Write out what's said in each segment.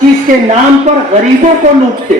چیز کے نام پر غریبوں کو لوٹتے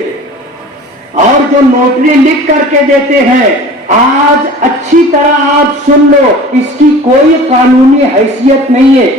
اور جو نوٹری لکھ کر کے دیتے ہیں، آج اچھی طرح آپ سن لو، اس کی کوئی قانونی حیثیت نہیں ہے۔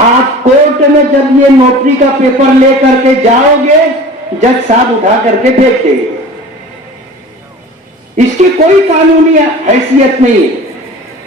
آپ کورٹ میں جب یہ نوٹری کا پیپر لے کر کے جاؤ گے، جج صاحب اٹھا کر کے پھینک دیں گے، اس کی کوئی قانونی حیثیت نہیں ہے۔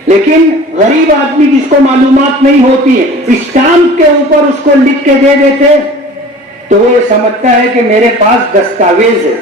لیکن غریب آدمی جس کو معلومات نہیں ہوتی ہے، اسٹامپ کے اوپر اس کو لکھ کے دے دیتے تو وہ یہ سمجھتا ہے کہ میرے پاس دستاویز ہے،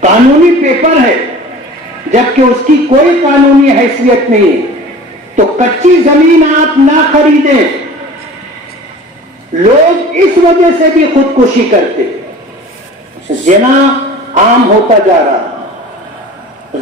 قانونی پیپر ہے، جبکہ اس کی کوئی قانونی حیثیت نہیں ہے۔ تو کچی زمین آپ نہ خریدیں۔ لوگ اس وجہ سے بھی خودکشی کرتے، زنا عام ہوتا جا رہا،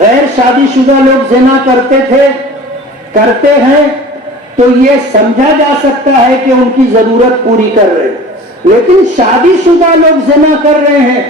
غیر شادی شدہ لوگ زنا کرتے ہیں تو یہ سمجھا جا سکتا ہے کہ ان کی ضرورت پوری کر رہے ہیں، لیکن شادی شدہ لوگ زنا کر رہے ہیں،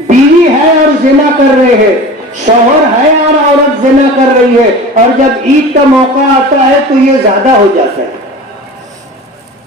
بیوی ہے اور زنا کر رہے ہیں، شوہر ہے اور عورت زنا کر رہی ہے، اور جب عید کا موقع آتا ہے تو یہ زیادہ ہو جاتا ہے۔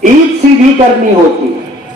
عید سیدھی کرنی ہوتی،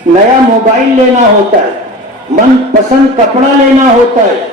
نیا موبائل لینا ہوتا ہے، من پسند کپڑا لینا ہوتا ہے،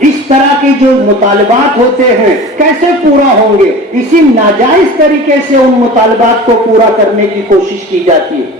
اس طرح کے جو مطالبات ہوتے ہیں کیسے پورا ہوں گے؟ اسی ناجائز طریقے سے ان مطالبات کو پورا کرنے کی کوشش کی جاتی ہے۔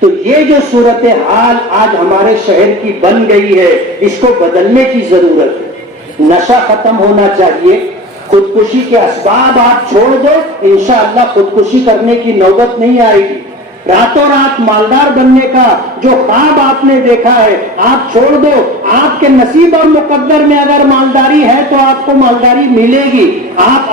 تو یہ جو صورتحال آج ہمارے شہر کی بن گئی ہے، اس کو بدلنے کی ضرورت ہے۔ نشہ ختم ہونا چاہیے، خودکشی کے اسباب آپ چھوڑ دو، انشاءاللہ خودکشی کرنے کی نوبت نہیں آئے گی۔ راتوں رات مالدار بننے کا جو خواب آپ نے دیکھا ہے آپ چھوڑ دو، آپ کے نصیب اور مقدر میں اگر مالداری ہے تو آپ کو مالداری ملے گی، آپ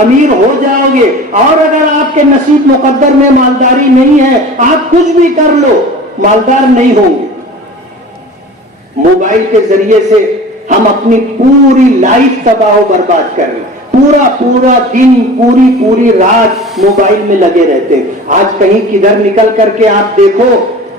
امیر ہو جاؤ گے، اور اگر آپ کے نصیب مقدر میں مالداری نہیں ہے آپ کچھ بھی کر لو مالدار نہیں ہوں گے۔ موبائل کے ذریعے سے ہم اپنی پوری لائف تباہ و برباد کر رہے ہیں، پورا دن پوری رات موبائل میں لگے رہتے ہیں۔ آج کہیں کدھر نکل کر کے آپ دیکھو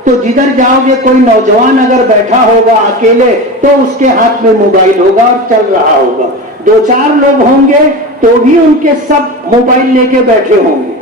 تو جدھر جاؤ گے کوئی نوجوان اگر بیٹھا ہوگا اکیلے تو اس کے ہاتھ میں موبائل ہوگا اور چل رہا ہوگا، دو چار لوگ ہوں گے تو بھی ان کے سب موبائل لے کے بیٹھے ہوں گے۔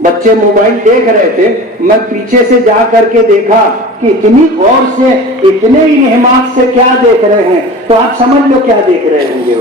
بچے موبائل دیکھ رہے تھے، میں پیچھے سے جا کر کے دیکھا کہ اتنی غور سے اتنے انہماک سے کیا دیکھ رہے ہیں، تو آپ سمجھ لو کیا دیکھ رہے ہوں گے۔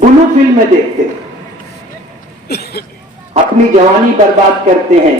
بلو فلمیں دیکھتے، اپنی جوانی برباد کرتے ہیں،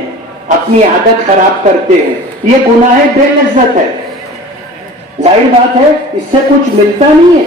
اپنی عادت خراب کرتے ہیں، یہ گناہ بے لذت ہے۔ ظاہر بات ہے اس سے کچھ ملتا نہیں ہے،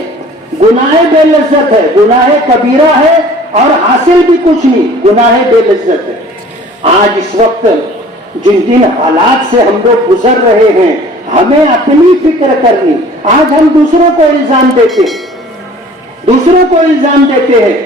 گناہ بے لذت ہے، گناہ کبیرہ ہے اور حاصل بھی کچھ نہیں، گناہ بے لذت ہے۔ آج اس وقت جن حالات سے ہم لوگ گزر رہے ہیں ہمیں اپنی فکر کرنی۔ آج ہم دوسروں کو الزام دیتے ہیں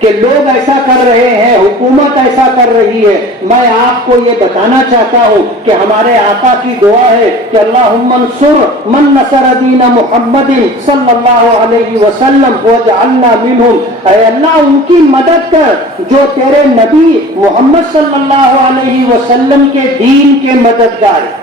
کہ لوگ ایسا کر رہے ہیں، حکومت ایسا کر رہی ہے۔ میں آپ کو یہ بتانا چاہتا ہوں کہ ہمارے آقا کی دعا ہے کہ اللہم انصر من نصر دین محمد صلی اللہ علیہ وسلم واجعلنا منہم، اے اللہ ان کی مدد کر جو تیرے نبی محمد صلی اللہ علیہ وسلم کے دین کے مددگار ہیں۔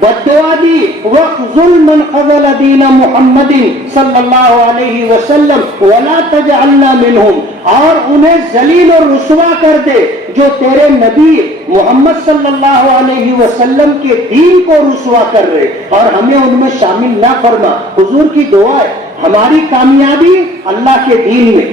بدعا دی وَخْذُلْ مَنْ خَذَلَ دِينَ محمد صلی اللہ علیہ وسلم وَلَا تَجْعَلْنَا مِنْهُمْ، اور انہیں ذلیل اور رسوا کر دے جو تیرے نبی محمد صلی اللہ علیہ وسلم کے دین کو رسوا کر رہے، اور ہمیں ان میں شامل نہ فرما۔ حضور کی دعا ہے ہماری کامیابی اللہ کے دین میں،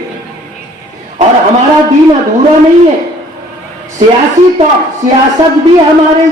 اور ہمارا دین ادھورا نہیں ہے۔ سیاست بھی ہمارے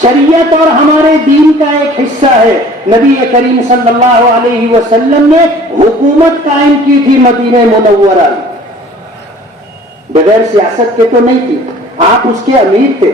شریعت اور ہمارے دین کا ایک حصہ ہے۔ نبی کریم صلی اللہ علیہ وسلم نے حکومت قائم کی تھی مدینہ منورہ میں، بغیر سیاست کے تو نہیں تھی، آپ اس کے امیر تھے۔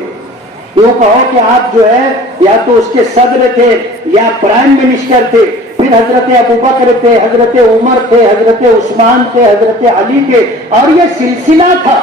یوں کہو کہ آپ جو ہے یا تو اس کے صدر تھے یا پرائم منسٹر تھے، پھر حضرت ابوبکر تھے، حضرت عمر تھے، حضرت عثمان تھے، حضرت علی تھے، اور یہ سلسلہ تھا۔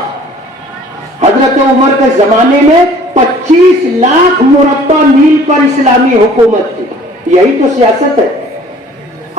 حضرت عمر کے زمانے میں 25 لاکھ مربع میل پر اسلامی حکومت تھی۔ یہی تو سیاست ہے۔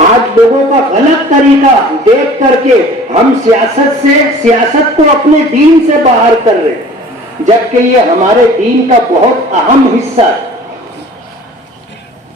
آج لوگوں کا غلط طریقہ دیکھ کر کے ہم سیاست کو اپنے دین سے باہر کر رہے ہیں، جبکہ یہ ہمارے دین کا بہت اہم حصہ ہے۔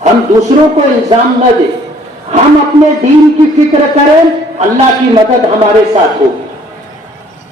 ہم دوسروں کو الزام نہ دیں، ہم اپنے دین کی فکر کریں، اللہ کی مدد ہمارے ساتھ ہوگی۔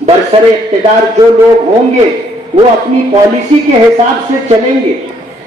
برسر اقتدار جو لوگ ہوں گے وہ اپنی پالیسی کے حساب سے چلیں گے.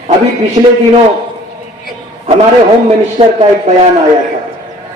ابھی پچھلے دنوں ہمارے ہوم منسٹر کا ایک بیان آیا تھا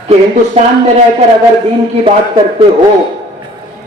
کہ ہندوستان میں رہ کر اگر دین کی بات کرتے ہو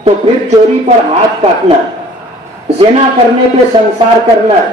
تو پھر چوری پر ہاتھ کاٹنا ہے, زنا کرنے پہ سنسار کرنا ہے,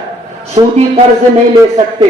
سودی قرض نہیں لے سکتے,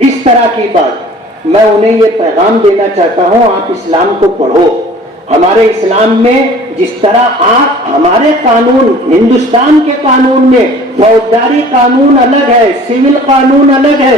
اس طرح کی بات. میں انہیں یہ پیغام دینا چاہتا ہوں, آپ اسلام کو پڑھو. ہمارے اسلام میں جس طرح آپ ہمارے قانون, ہندوستان کے قانون میں فوجداری قانون الگ ہے, سول قانون الگ ہے,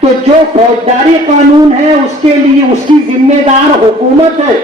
تو جو فوجداری قانون ہے اس کے لیے اس کی ذمہ دار حکومت ہے.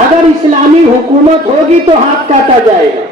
اگر اسلامی حکومت ہوگی تو ہاتھ کاٹا جائے گا.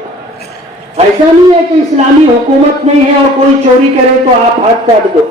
ایسا نہیں ہے کہ اسلامی حکومت نہیں ہے اور کوئی چوری کرے تو آپ ہاتھ کاٹ دو.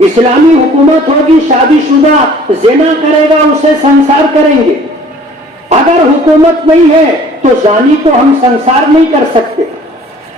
اسلامی حکومت ہوگی, شادی شدہ زنا کرے گا اسے سنسار کریں گے. اگر حکومت نہیں ہے تو زانی کو ہم سنسار نہیں کر سکتے.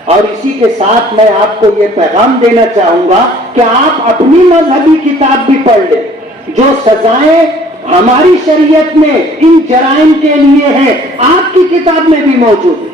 اور اسی کے ساتھ میں آپ کو یہ پیغام دینا چاہوں گا کہ آپ اپنی مذہبی کتاب بھی پڑھ لیں. جو سزائیں ہماری شریعت میں ان جرائم کے لیے ہیں آپ کی کتاب میں بھی موجود ہے.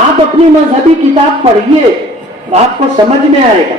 آپ اپنی مذہبی کتاب پڑھیے, آپ کو سمجھ میں آئے گا.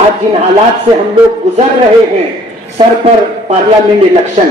آج جن حالات سے ہم لوگ گزر رہے ہیں, سر پر پارلیمنٹ الیکشن,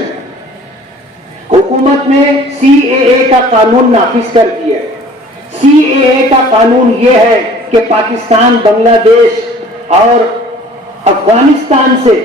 حکومت نے سی اے اے کا قانون نافذ کر دیا. سی اے اے کا قانون یہ ہے کہ پاکستان, بنگلہ دیش اور افغانستان سے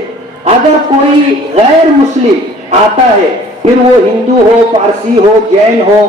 اگر کوئی غیر مسلم آتا ہے, پھر وہ ہندو ہو, پارسی ہو, جین ہو,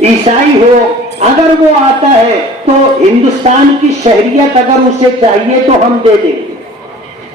عیسائی ہو, اگر وہ آتا ہے تو ہندوستان کی شہریت اگر اسے چاہیے تو ہم دے دیں گے,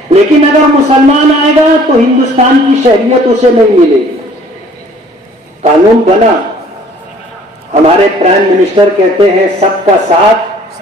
لیکن اگر مسلمان آئے گا تو ہندوستان کی شہریت اسے نہیں ملے گی. قانون بنا, ہمارے پرائم منسٹر کہتے ہیں سب کا ساتھ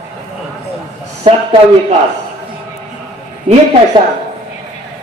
سب کا وکاس. یہ کیسا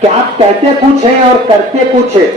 کہ آپ کہتے کچھ ہیں اور کرتے کچھ ہے.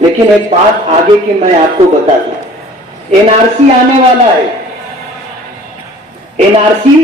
لیکن ایک بات آگے کی میں آپ کو بتا دوں, این آر سی آنے والا ہے. این آر سی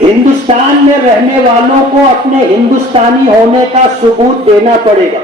ہندوستان میں رہنے والوں کو اپنے ہندوستانی ہونے کا ثبوت دینا پڑے گا.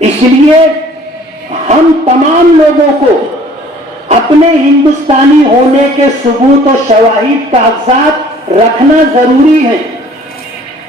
اس لیے ہم تمام لوگوں کو اپنے ہندوستانی ہونے کے ثبوت و شواہد کاغذات رکھنا ضروری ہے.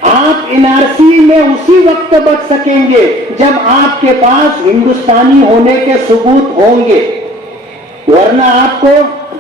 آپ این آر سی میں اسی وقت بچ سکیں گے جب آپ کے پاس ہندوستانی ہونے کے ثبوت ہوں گے, ورنہ آپ کو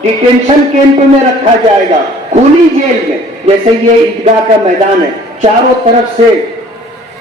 ڈیٹینشن کیمپ میں رکھا جائے گا, کھلی جیل میں. جیسے یہ عیدگاہ کا میدان ہے, چاروں طرف سے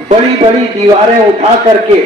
بڑی بڑی دیواریں اٹھا کر کے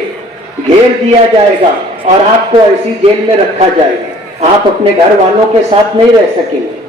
گھیر دیا جائے گا اور آپ کو ایسی جیل میں رکھا جائے گا. آپ اپنے گھر والوں کے ساتھ نہیں رہ سکیں گے.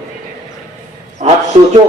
آپ سوچو,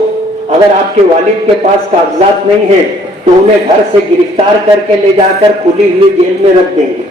اگر آپ کے والد کے پاس کاغذات نہیں ہیں تو انہیں گھر سے گرفتار کر کے لے جا کر کھلی ہوئی جیل میں رکھ دیں گے.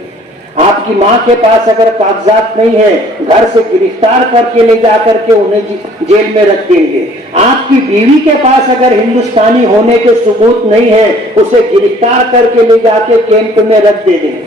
آپ کی ماں کے پاس اگر کاغذات نہیں ہیں, گھر سے گرفتار کر کے لے جا کر کے انہیں جیل میں رکھ دیں گے. آپ کی بیوی کے پاس اگر ہندوستانی ہونے کے ثبوت نہیں ہے, اسے گرفتار کر کے لے جا کے کیمپ میں رکھ دے دیں.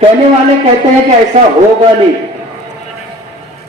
کہنے والے کہتے ہیں کہ ایسا ہوگا نہیں,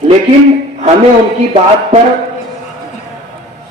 لیکن ہمیں ان کی بات پر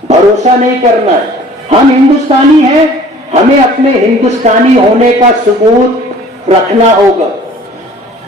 بھروسہ نہیں کرنا ہے. ہم ہندوستانی ہیں, ہمیں اپنے ہندوستانی ہونے کا ثبوت رکھنا ہوگا.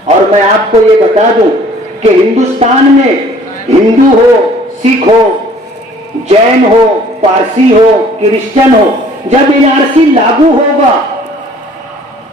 اور میں آپ کو یہ بتا دوں کہ ہندوستان میں ہندو ہو, سکھ ہو, جین ہو, پارسی ہو, کرسچن ہو, جب این آر سی لاگو ہوگا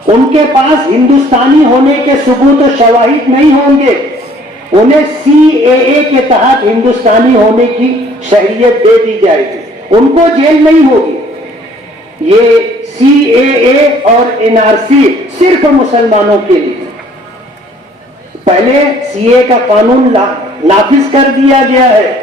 ان کے پاس ہندوستانی ہونے کے ثبوت و شواہد نہیں ہوں گے. انہیں سی اے اے کے تحت ہندوستانی ہونے کی شہریت دے دی جائے گی, ان کو جیل نہیں ہوگی. یہ سی اے اے اور این آر سی صرف مسلمانوں کے لیے. پہلے سی اے کا قانون نافذ کر دیا گیا ہے,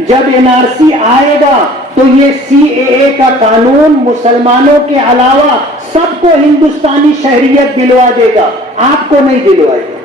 جب این آر سی آئے گا تو یہ سی اے اے کا قانون مسلمانوں کے علاوہ سب کو ہندوستانی شہریت دلوا دے گا, آپ کو نہیں دلوائے گا.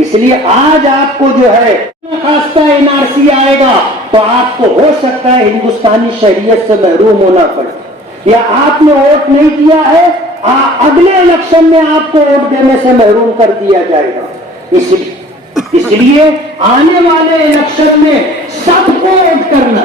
اس لیے آج آپ کو جو ہے خاصہ این آر سی آئے گا تو آپ کو ہو سکتا ہے ہندوستانی شہریت سے محروم ہونا پڑے, یا آپ نے ووٹ نہیں دیا ہے, اگلے الیکشن میں آپ کو ووٹ دینے سے محروم کر دیا جائے گا. اس لیے آنے والے الیکشن میں سب کو ووٹ کرنا.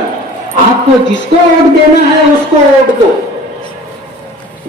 آپ کو جس کو ووٹ دینا ہے اس کو ووٹ دو,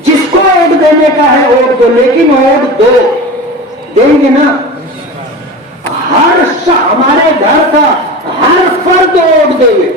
جس کو ووٹ دینے کا ہے ووٹ دو, لیکن ووٹ دو دیں گے نا. ہمارے گھر کا ہر فرد ووٹ دے.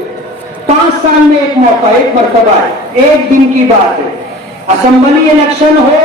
5 سال میں ایک موقع, ایک مرتبہ ہے, ایک دن کی بات ہے. اسمبلی الیکشن ہو,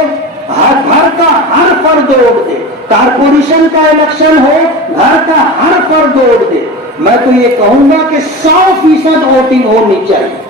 گھر کا ہر فرد ووٹ دے. کارپوریشن کا الیکشن ہو, گھر کا ہر فرد ووٹ دے. میں تو یہ کہوں گا کہ 100% ووٹنگ ہونی چاہیے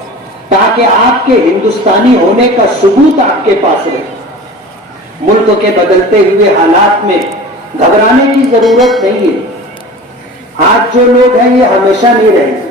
تاکہ آپ کے ہندوستانی ہونے کا ثبوت آپ کے پاس رہے. ملک کے بدلتے ہوئے حالات میں گھبرانے کی ضرورت نہیں ہے. آج جو لوگ ہیں یہ ہمیشہ نہیں رہیں گے,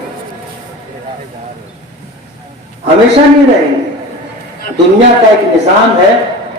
ہمیشہ نہیں رہیں گے. دنیا کا ایک نظام ہے,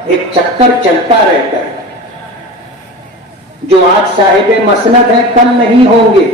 ایک چکر چلتا رہتا ہے. جو آج صاحب مسند ہیں کل نہیں ہوں گے,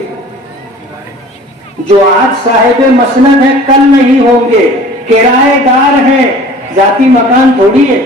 جو آج صاحب مسند ہیں کل نہیں ہوں گے. کرایہ دار ہیں, ذاتی مکان تھوڑی ہے.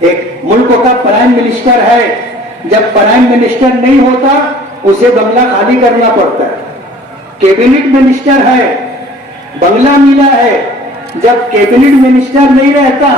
ایک ملک کا پرائم منسٹر ہے, جب پرائم منسٹر نہیں ہوتا اسے بنگلہ خالی کرنا پڑتا ہے. کیبنٹ منسٹر ہے, بنگلہ ملا ہے. جب کیبنٹ منسٹر نہیں رہتا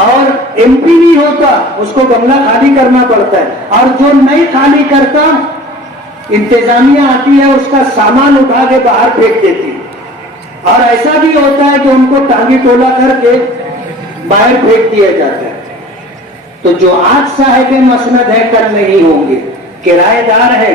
اور ایم پی نہیں ہوتا اس کو بنگلہ خالی کرنا پڑتا ہے. اور جو نہیں خالی کرتا انتظامیہ آتی ہے, اس کا سامان اٹھا کے باہر پھینک دیتی ہے. اور ایسا بھی ہوتا ہے کہ ان کو ٹانگی ٹولا کر کے باہر پھینک دیا جاتا ہے. تو جو آج صاحب مسند ہے کل نہیں ہوں گے. کرایہ دار ہے,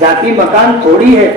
ذاتی مکان تھوڑی ہے.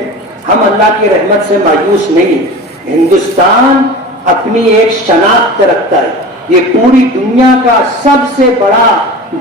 ہم اللہ کی رحمت سے مایوس نہیں. ہندوستان اپنی ایک شناخت رکھتا ہے. یہ پوری دنیا کا سب سے بڑا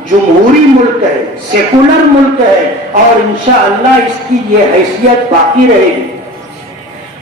جمہوری ملک ہے, سیکولر ملک ہے, اور انشاءاللہ اس کی یہ حیثیت باقی رہے گی.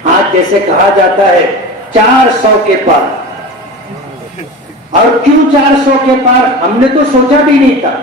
آج جیسے کہا جاتا ہے 400 کے پار, اور کیوں 400 کے پار, ہم نے تو سوچا بھی نہیں تھا,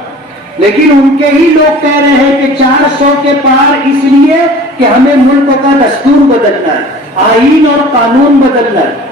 لیکن ان کے ہی لوگ کہہ رہے ہیں کہ 400 کے پار اس لیے کہ ہمیں ملک کا دستور بدلنا ہے, آئین اور قانون بدلنا ہے.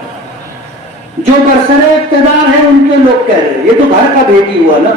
جو برسر اقتدار ہیں ان کے لوگ کہہ رہے ہیں. یہ تو گھر کا بھیدی ہوا نا,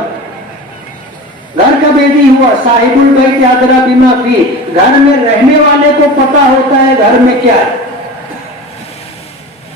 گھر کا بیدی ہوا. صاحب البیت ادری بما فیہ, گھر میں رہنے والے کو پتا ہوتا ہے گھر میں کیا ہے.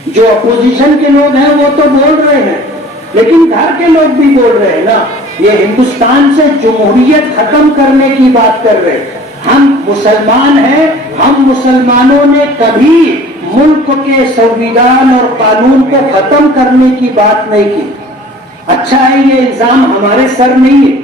جو اپوزیشن کے لوگ ہیں وہ تو بول رہے ہیں, لیکن گھر کے لوگ بھی بول رہے ہیں نا. یہ ہندوستان سے جمہوریت ختم کرنے کی بات کر رہے ہیں. ہم مسلمان ہیں, ہم مسلمانوں نے کبھی ملک کے سنویدھان اور قانون کو ختم کرنے کی بات نہیں کی. اچھا ہے یہ الزام ہمارے سر نہیں ہے.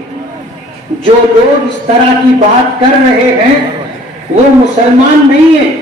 جو لوگ اس طرح کی بات کر رہے ہیں وہ مسلمان نہیں ہیں.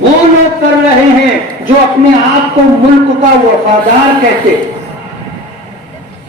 وہ لوگ کر رہے ہیں جو اپنے آپ کو ملک کا وفادار کہتے ہیں,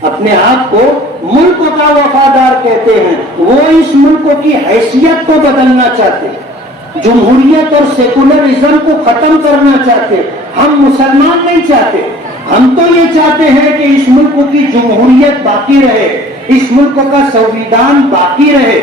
اپنے آپ کو ملک کا وفادار کہتے ہیں. وہ اس ملک کی حیثیت کو بدلنا چاہتے ہیں, جمہوریت اور سیکولرزم کو ختم کرنا چاہتے ہیں. ہم مسلمان نہیں چاہتے. ہم تو یہ چاہتے ہیں کہ اس ملک کی جمہوریت باقی رہے, اس ملک کا سنویدھان باقی رہے.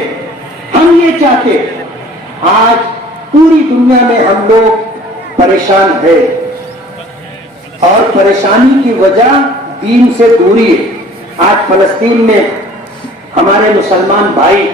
ہم یہ چاہتے. آج پوری دنیا میں ہم لوگ پریشان ہیں, اور پریشانی کی وجہ دین سے دوری ہے. آج فلسطین میں ہمارے مسلمان بھائی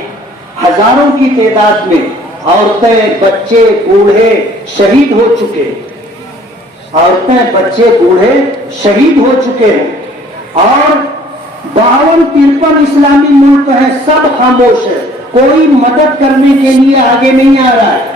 ہزاروں کی تعداد میں, عورتیں بچے بوڑھے شہید ہو چکے ہیں. عورتیں بچے بوڑھے شہید ہو چکے ہیں, اور 52-53 اسلامی ملک ہیں, سب خاموش ہے. کوئی مدد کرنے کے لیے آگے نہیں آ رہا ہے.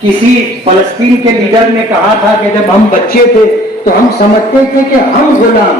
کسی فلسطین کے لیڈر نے کہا تھا کہ جب ہم بچے تھے تو ہم سمجھتے تھے کہ ہم غلام,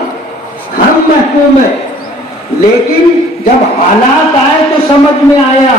ہم محکوم ہیں. لیکن جب حالات آئے تو سمجھ میں آیا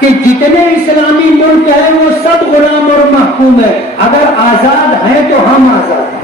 کہ جتنے اسلامی ملک ہیں وہ سب غلام اور محکوم ہیں. اگر آزاد ہیں تو ہم آزاد ہیں,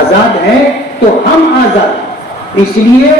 آزاد ہیں تو ہم آزاد ہیں. اس لیے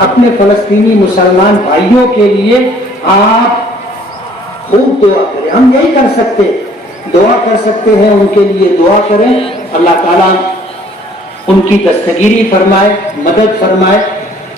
اپنے فلسطینی مسلمان بھائیوں کے لیے آپ خوب دعا کریں. ہم یہی کر سکتے, دعا کر سکتے ہیں, ان کے لیے دعا کریں. اللہ تعالیٰ ان کی دستگیری فرمائے, مدد فرمائے.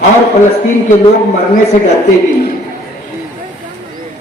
اور فلسطین کے لوگ مرنے سے ڈرتے بھی نہیں.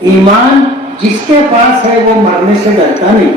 ایمان جس کے پاس ہے وہ مرنے سے ڈرتا نہیں.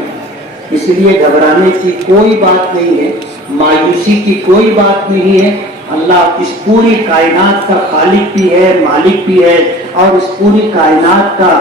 اس لیے گھبرانے کی کوئی بات نہیں ہے, مایوسی کی کوئی بات نہیں ہے. اللہ اس پوری کائنات کا خالق بھی ہے, مالک بھی ہے, اور اس پوری کائنات کا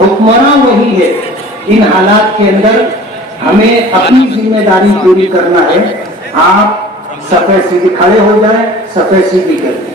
حکمراں وہی ہے. ان حالات کے اندر ہمیں اپنی ذمہ داری پوری کرنا ہے. آپ صفحے سیدھی کھڑے ہو جائیں, صفحے سیدھی کریں.